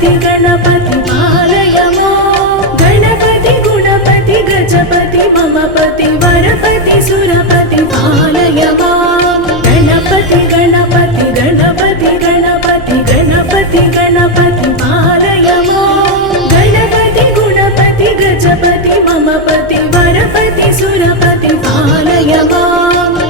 गणपति गणपति पालय मां गणपति गुणपति गजपति मम पति वरपति सुरपति पालय मां गणपति गणपति गणपति गणपति गणपति गणपति पालय मां गणपति गुणपति गजपति मम पति वरपति सुरपति पालय मां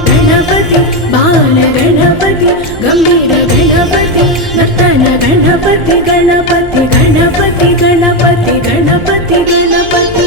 गणपति बाल गणपति गंभीर गणपति नर्तन गणपति गणपति गणपति गणपति गणपति गणपति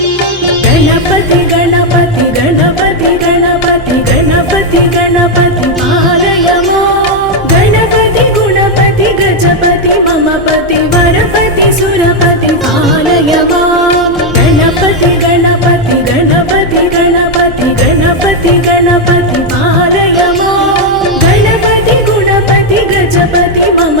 गणपति गणपति गणपति गणपति गणपति गणपति पालय मां गणपति गुणपति गजपति मम पति वरपति सुरपति पालय मां गणपति गणपति गणपति गणपति गणपति गणपति पालय मां गणपति गुणपति गजपति मम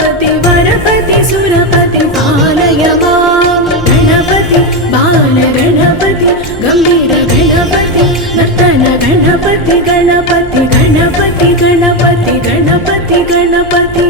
पति वरपति सुरपति पालय मां गणपति बाल गणपति गंभीर गणपति नर्तन गणपति गणपति गणपति गणपति गणपति गणपति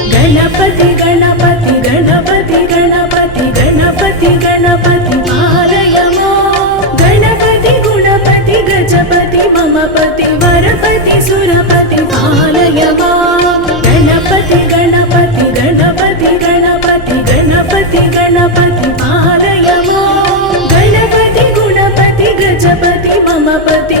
गणपति गणपति गणपति गणपति गणपति गणपति पालय मां गणपति गुणपति गजपति मम पति वरपति सुरपति पालय मां गणपति गणपति गणपति गणपति गणपति गणपति पालय मां गणपति गुणपति गजपति मम पति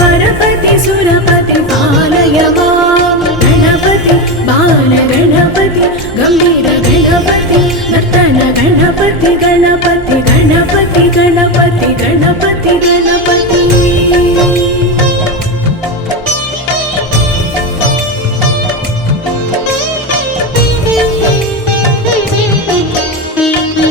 वरपति सुरपति पालय मां गणपति बाल गणपति गंभीर गणपति नर्तन गणपति गणपति गणपति गणपति गणपति गणपति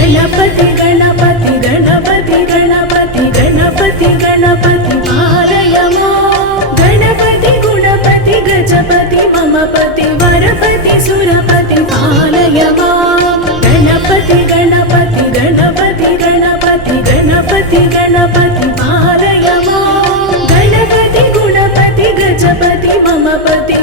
गणपति गणपति गणपति गणपति गणपति गणपति पालय मां गणपति गुणपति गजपति मम पति वरपति सुरपति पालय मां गणपति गणपति गणपति गणपति गणपति गणपति पालय मां गणपति गुणपति गजपति मम पति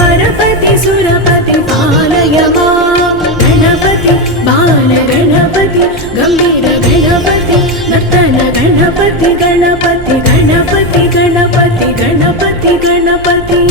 वरपति सुरपति पालय मां गणपति बाल गणपति गंभीर गणपति नर्तन गणपति गणपति गणपति गणपति गणपति गणपति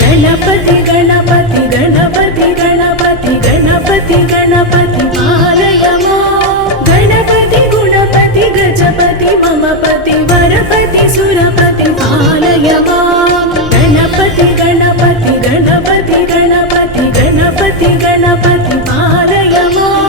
गणपति गणपति गणपति गणपति गणपति गणपति पालय मां गणपति गुणपति गजपति मम पति वरपति सुरपति पालय मां गणपति गणपति गणपति गणपति गणपति गणपति पालय मां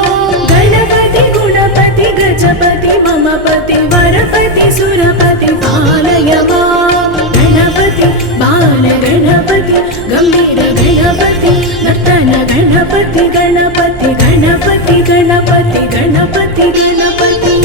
गणपति गुणपति गजपति मम पति वरपति सुरपति पालय मां गणपति बाल गणपति गंभीर गणपति नर्तन गणपति गणपति गणपति गणपति गणपति गणपति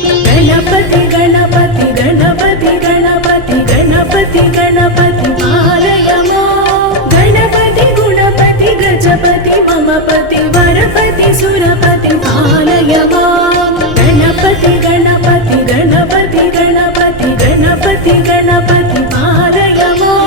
गणपति गणपति गणपति गणपति गणपति गणपति पालय मां गणपति गुणपति गजपति मम पति वरपति सुरपति पालय मां गणपति गणपति गणपति गणपति गणपति गणपति पालय मां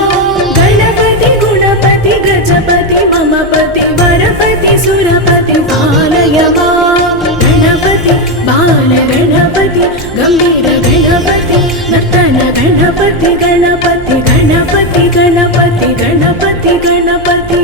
गणपति गुणपति गजपति मम पति वरपति सुरपति पालय मां गणपति बाल गणपति गंभीर गणपति नर्तन गणपति गणपति गणपति गणपति गणपति गणपति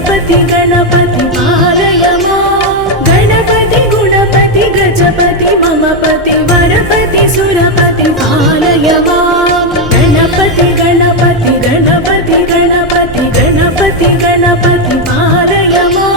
गणपति गणपति पालय मां गणपति गुणपति गजपति मम पति वरपति सुरपति पालय मां गणपति गणपति गणपति गणपति गणपति गणपति पालय मां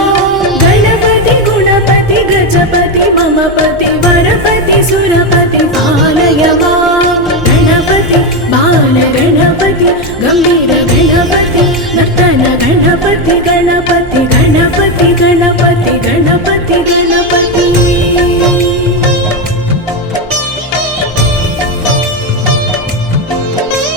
गणपति गुणपति गजपति मम पति वरपति सुरपति पालय मां गणपति बाल गणपति गंभीर गणपति नर्तन गणपति गणपति गणपति गणपति गणपति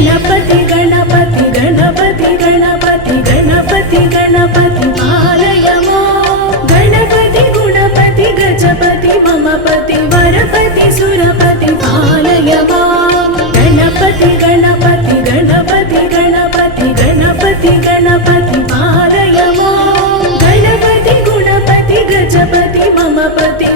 गणपति गणपति गणपति गणपति गणपति गणपति पालय मां गणपति गुणपति गजपति मम पति वरपति सुरपति पालय मां गणपति गणपति गणपति गणपति गणपति गणपति पालय मां गणपति गुणपति गजपति मम पति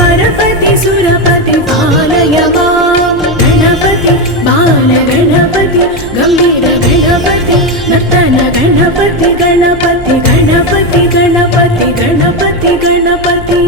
वरपति सुरपति पालय मां गणपति बाल गणपति गंभीर गणपति नर्तन गणपति गणपति गणपति गणपति गणपति गणपति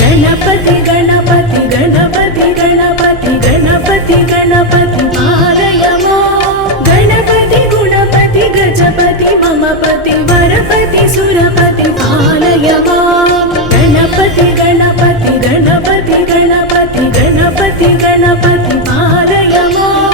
गणपति गणपति गणपति गणपति गणपति गणपति पालय मां गणपति गुणपति गजपति मम पति वरपति सुरपति पालय मां गणपति गणपति गणपति गणपति गणपति गणपति पालय मां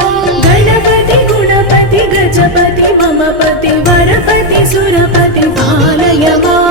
गणपति गुणपति गजपति मम पति वरपति सुरपति पालय मां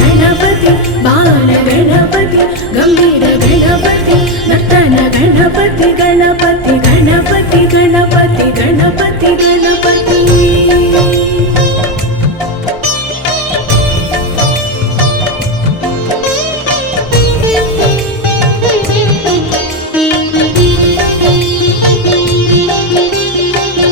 गणपति बाल गणपति गंभीर गणपति नर्तन गणपति गणपति गणपति गणपति गणपति गणपति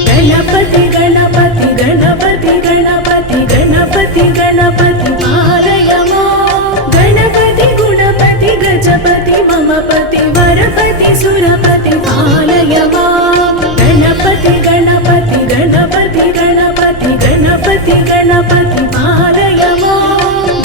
गणपति गणपति गणपति गणपति गणपति गणपति पालय मां गणपति गुणपति गजपति मम पति वरपति सुरपति पालय मां गणपति गणपति गणपति गणपति गणपति गणपति पालय मां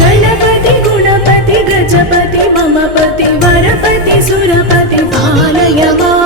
गणपति गुणपति गजपति मम पति वरपति सुरपति पालय मां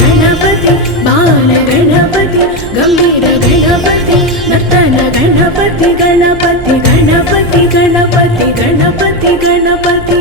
गणपति बाल गणपति गंभीर गणपति नर्तन गणपति गणपति गणपति गणपति गणपति गणपति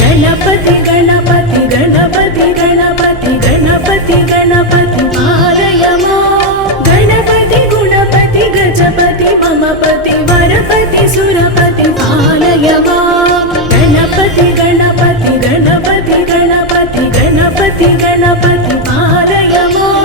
गणपति गणपति गणपति गणपति गणपति गणपति पालय मां गणपति गुणपति गजपति मम पति वरपति सुरपति पालय मां गणपति गणपति गणपति गणपति गणपति गणपति पालय मां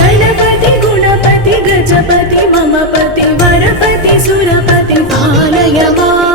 गणपति गुणपति गजपति मम पति वरपति सुरपति पालय मां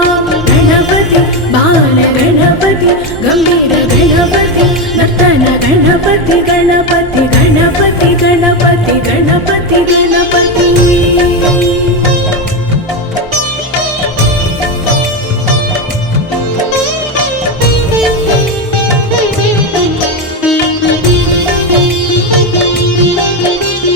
गणपति बाल गणपति गंभीर गणपति नर्तन गणपति गणपति गणपति गणपति गणपति गणपति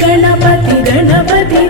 गणपति गणपति गणपति